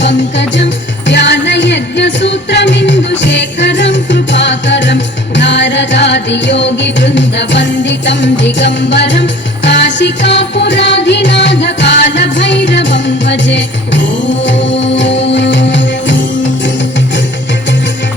పంకజం ध्यानयज्ञसूत्रमिन्दुशेखरं कृपाकरं नारदादियोगी वृन्दवन्दितं दिगम्बरं काशिकापुराधिनाथ कालभैरवं भजे।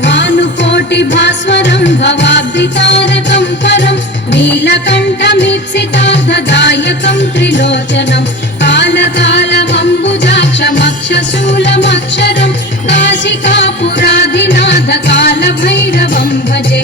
भानुकोटिभास्वरं भवाब्धितारकं परं नीलकण्ठमीप्सितार्थदायकं त्रिलोचनं कालकालमम्बुजाक्षमक्षशूलमक्षरं काशिकापुराधिनाथ कालभैरवं भजे।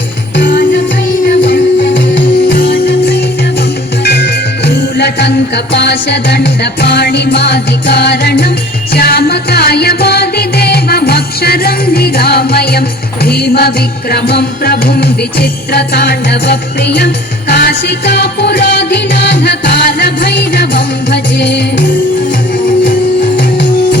शूलटङ्कपाशदण्डपाणिमादिकारणं श्यामकायवादिदेवमक्षरं निरामयं भीमविक्रमं प्रभुं विचित्रताण्डवप्रियं काशिकापुराधिनाथ कालभैरवं भजे।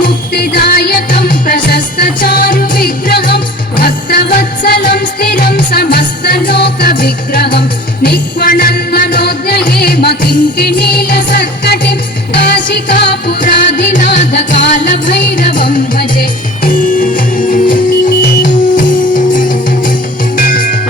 मुक्तिदायकं प्रशस्तचारुविग्रहं भक्तवत्सलं स्थिरं समस्तलोकविग्रहं निक्वणन्मनोद्यहेमकिङ्किणीलसत्कटिं काशिकापुराधिनाथ कालभैरवं भजे।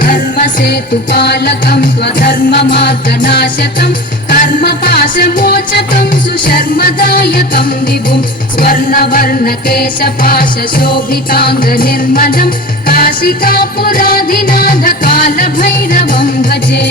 धर्मसेतुपालकं स्वधर्ममार्गनाशकं कर्मपाशमोचकं सुशर्मदायकं विभुं स्वर्णवर्णकेशपाशशोभिताङ्गनिर्मलं काशिकापुराधिनाथ कालभैरवं भजे।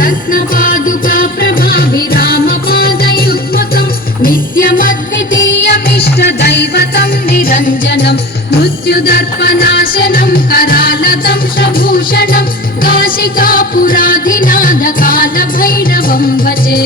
रत्नपादुकाप्रभाभिरामपादयुग्मकं नित्यमद्वितीयमिष्टदैवतं निरञ्जनं मृत्युदर्पनाशनं करालतं शभूषणं काशिकापुराधिनाथ कालभैरवं भजे।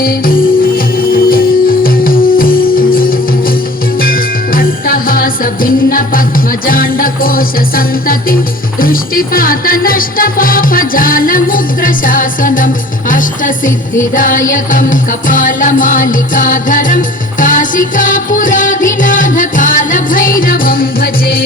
अट्टहासभिन्नपद्मजाण्डकोशसन्ततिं दृष्टिपातनष्टपापजालमुग्रशासनम् अष्टसिद्धिदायकं कपालमालिकाधरं काशिकापुराधिनाथ कालभैरवं भजे।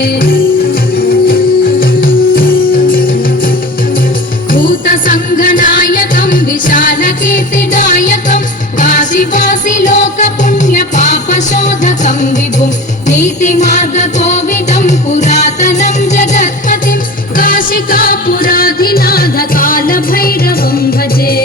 भूतसङ्घनायकं विशालकीर्तिदायकं काशीवासिलोकपुण्यपापशोधकं विभुं नीतिमार्गकोविदं पुरातनं जगत्पतिं काशिकापुराधिनाथ कालभैरवं भजे।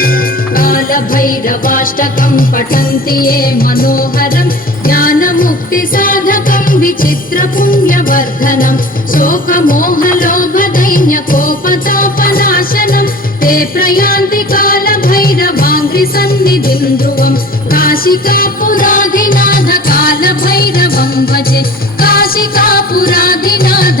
कालभैरवाष्टकं पठन्ति ये मनोहरं ज्ञानमुक्तिसाधकं विचित्रपुण्यवर्धनं शोकमोहलोभदैन्यकोपतापनाशनं ते प्रयान्ति कालभैरवाङ्घ्रिसन्निधिं ध्रुवं काशिकापुराधिनाथ कालभैरवं भजे। काशिकापुराधिनाथ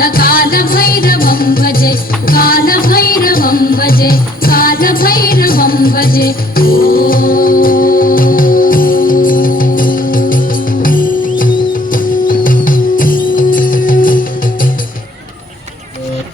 कालभैरवं भजे। कालभैरवं भजे। कालभैरवं भजे।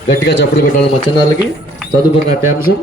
గట్టిగా చప్పట్లు పెట్టాలి మా చిన్నాళ్ళకి. తదుపరి నాట్యాంశం